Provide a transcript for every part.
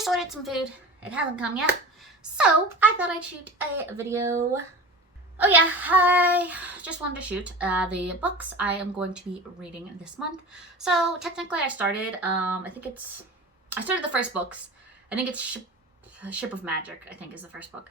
just ordered some food. It hasn't come yet. So I thought I'd shoot a video. Oh yeah, I just wanted to shoot the books I am going to be reading this month. So technically I started, I started the first books. I think it's Ship of Magic, I think is the first book.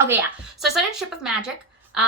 Okay, yeah. So I started Ship of Magic, the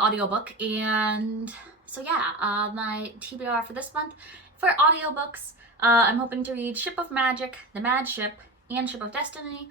audiobook, and so yeah, my TBR for this month for audiobooks, I'm hoping to read Ship of Magic, The Mad Ship, and Ship of Destiny,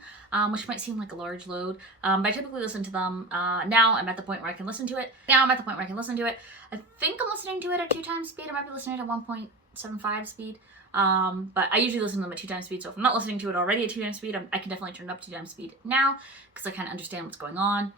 which might seem like a large load, but I typically listen to them. Now I'm at the point where I can listen to it. I think I'm listening to it at 2 times speed. I might be listening at 1.75 speed. But I usually listen to them at 2 times speed, so if I'm not listening to it already at 2 times speed, I can definitely turn it up 2 times speed now, because I kind of understand what's going on.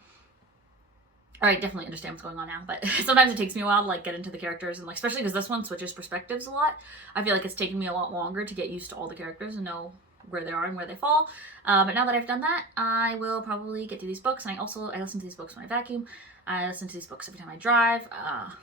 Or I definitely understand what's going on now, but sometimes it takes me a while to like get into the characters, and like especially because this one switches perspectives a lot. I feel like it's taken me a lot longer to get used to all the characters and know where they are and where they fall. But now that I've done that, I will probably get through these books, and I listen to these books when I vacuum. I listen to these books every time I drive,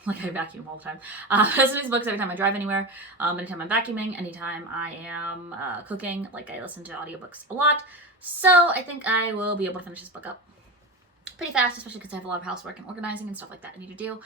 like I vacuum all the time. I listen to these books every time I drive anywhere, anytime I'm vacuuming, anytime I am cooking. Like I listen to audiobooks a lot. So I think I will be able to finish this book up pretty fast, especially because I have a lot of housework and organizing and stuff like that I need to do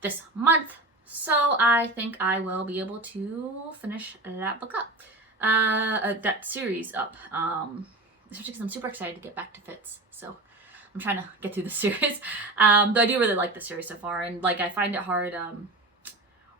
this month. So I think I will be able to finish that book up. That series up. Especially because I'm super excited to get back to Fitz. So I'm trying to get through the series. Though I do really like the series so far, and like I find it hard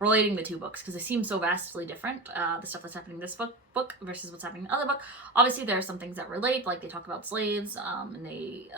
relating the 2 books because they seem so vastly different. The stuff that's happening in this book versus what's happening in the other book. Obviously, there are some things that relate, like they talk about slaves, and they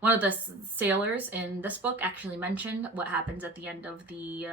one of the sailors in this book actually mentioned what happens at the end of the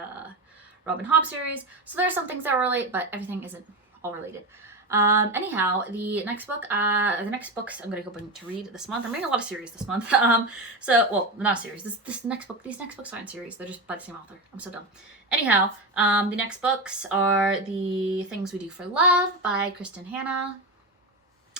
Robin Hobb series. So there are some things that relate, but everything isn't all related. Anyhow, the next books I'm going to go to read this month. I'm reading a lot of series this month. Well, not a series. These next books aren't series. They're just by the same author. I'm so dumb. Anyhow, the next books are The Things We Do for Love by Kristin Hannah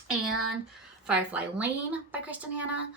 and Firefly Lane by Kristin Hannah.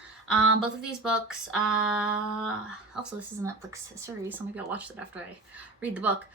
Both of these books, also this is a Netflix series, so maybe I'll watch it after I read the book.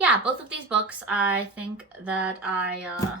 Yeah, both of these books I think that I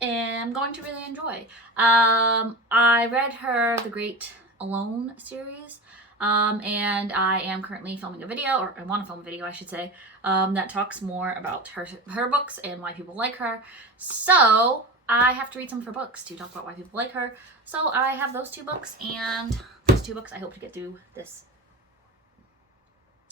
am going to really enjoy. I read her The Great Alone series, and I am currently filming a video, or I want to film a video I should say, that talks more about her books and why people like her. So I have to read some of her books to talk about why people like her. So I have those 2 books, and those 2 books I hope to get through this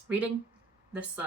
reading. This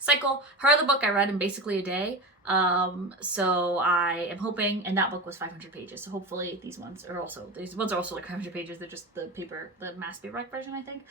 cycle. Her other book I read in basically a day. So I am hoping, and that book was 500 pages. So hopefully these ones are also like 500 pages. They're just the mass paperback version, I think.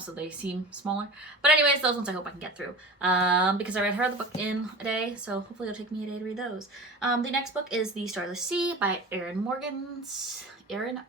So they seem smaller. But anyways, those ones I hope I can get through. Because I read her other book in a day. So hopefully it'll take me a day to read those. The next book is The Starlight C by Erin Morgenstern.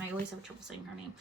I always have trouble saying her name.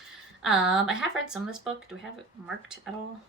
I have read some of this book. Do I have it marked at all?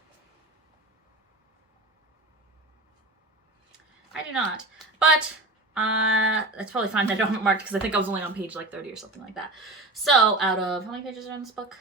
I do not, but that's probably fine that I don't have it marked because I think I was only on page like 30 or something like that. So out of, how many pages are in this book?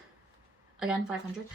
Again, 500.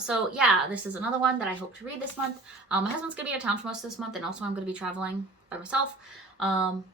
So yeah, this is another one that I hope to read this month. My husband's going to be out of town for most of this month, and also I'm going to be traveling by myself on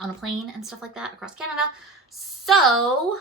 a plane and stuff like that across Canada. So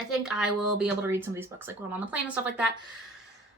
I think I will be able to read some of these books like when I'm on the plane and stuff like that.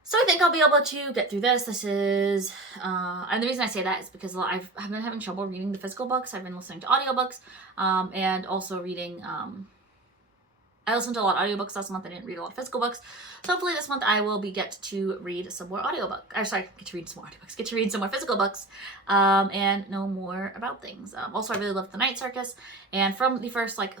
So I think I'll be able to get through this. This is, and the reason I say that is because I've been having trouble reading the physical books. I've been listening to audiobooks, and also reading, I listened to a lot of audiobooks last month. I didn't read a lot of physical books. So hopefully this month I will get to read some more get to read some more physical books, and know more about things. Also, I really loved The Night Circus, and from the first like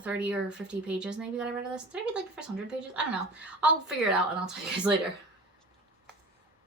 30 or 50 pages maybe that I read of this, did I read like the first 100 pages? I don't know. I'll figure it out and I'll tell you guys later.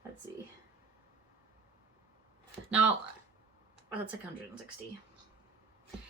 Let's see. No, that's like 160.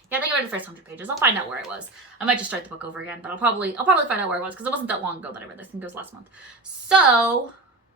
Yeah, I think I read the first 100 pages. I'll find out where it was. I might just start the book over again, but I'll probably find out where it was because it wasn't that long ago that I read this. I think it was last month. So,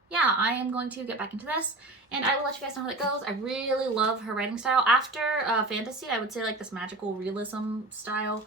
yeah, I am going to get back into this, and I will let you guys know how it goes. I really love her writing style. After fantasy, I would say like this magical realism style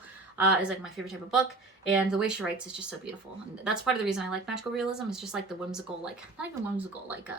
is like my favorite type of book, and the way she writes is just so beautiful. And that's part of the reason I like magical realism. It's just like the whimsical, like not even whimsical, like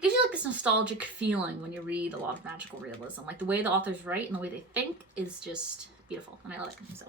it gives you like this nostalgic feeling when you read a lot of magical realism. Like the way the authors write and the way they think is just beautiful, and I love it. So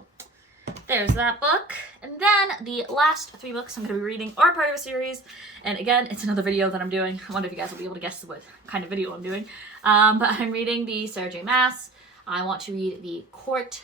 there's that book. And then the last 3 books I'm going to be reading are part of a series. And again, it's another video that I'm doing. I wonder if you guys will be able to guess what kind of video I'm doing. But I'm reading the Sarah J. Maas. I want to read the Court.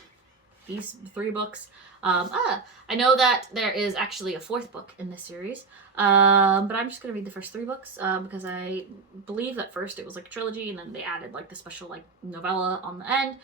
These 3 books. I know that there is actually a 4th book in this series. But I'm just going to read the first 3 books. Because I believe at first it was like a trilogy. And then they added like the special like novella on the end.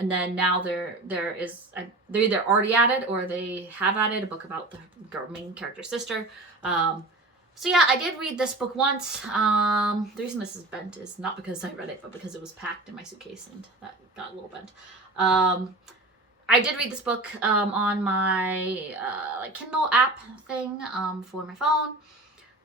And then now they're either already added or they have added a book about the main character's sister. So yeah, I did read this book once. The reason this is bent is not because I read it, but because it was packed in my suitcase and that got a little bent. I did read this book on my like Kindle app thing for my phone.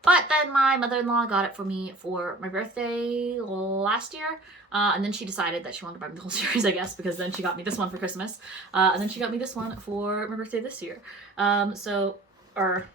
But then my mother-in-law got it for me for my birthday last year. And then she decided that she wanted to buy me the whole series, I guess, because then she got me this one for Christmas. And then she got me this one for my birthday this year. Or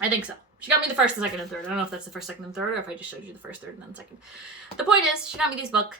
I think so. She got me the first, the second, and third. I don't know if that's the first, second, and third, or if I just showed you the first, third, and then second. The point is, she got me these books.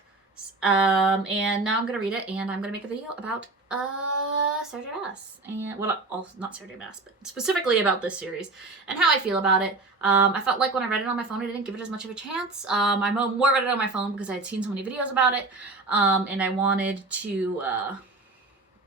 And now I'm going to read it, and I'm going to make a video about Sarah J. Maas. And, well, not Sarah J. Maas, but specifically about this series and how I feel about it. I felt like when I read it on my phone, I didn't give it as much of a chance. I more read it on my phone because I had seen so many videos about it, and I wanted to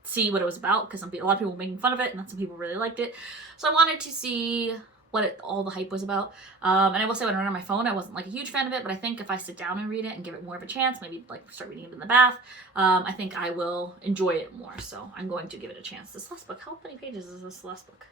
see what it was about because a lot of people were making fun of it, and then some people really liked it. So I wanted to see what all the hype was about. And I will say when I read it on my phone, I wasn't like a huge fan of it, but I think if I sit down and read it and give it more of a chance, maybe like start reading it in the bath, I think I will enjoy it more. So I'm going to give it a chance. This last book, how many pages is this last book?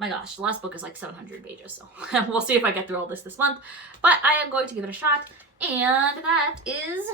My gosh, the last book is like 700 pages, so we'll see if I get through all this month. But I am going to give it a shot, and that is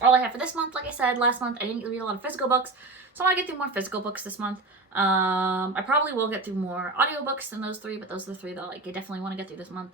all I have for this month. Like I said, last month I didn't read a lot of physical books, so I want to get through more physical books this month. I probably will get through more audiobooks than those 3, but those are the 3 that like, I definitely want to get through this month.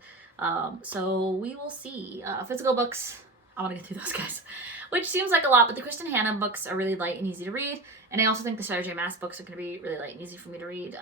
So we will see. Physical books, I want to get through those guys, which seems like a lot, but the Kristin Hannah books are really light and easy to read, and I also think the Sarah J. Maas books are going to be really light and easy for me to read.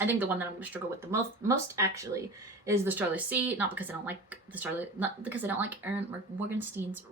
I think the one that I'm going to struggle with the most actually is the Starlight C, not because I don't like the Starlight, not because I don't like Erin Morgenstern's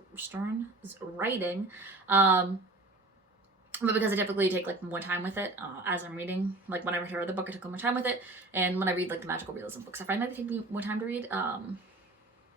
writing, but because I typically take like more time with it as I'm reading. Like when I read her other book, I took more time with it, and when I read like the magical realism books, I find that they take me more time to read.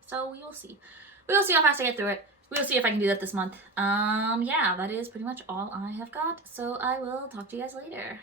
So we will see. We will see how fast I get through it. We will see if I can do that this month. Yeah, that is pretty much all I have got. So I will talk to you guys later.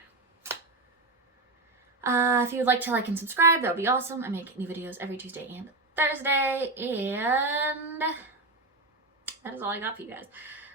If you would like to like and subscribe, that would be awesome. I make new videos every Tuesday and Thursday, and that is all I got for you guys.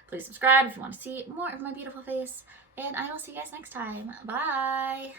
Please subscribe if you want to see more of my beautiful face, and I will see you guys next time. Bye!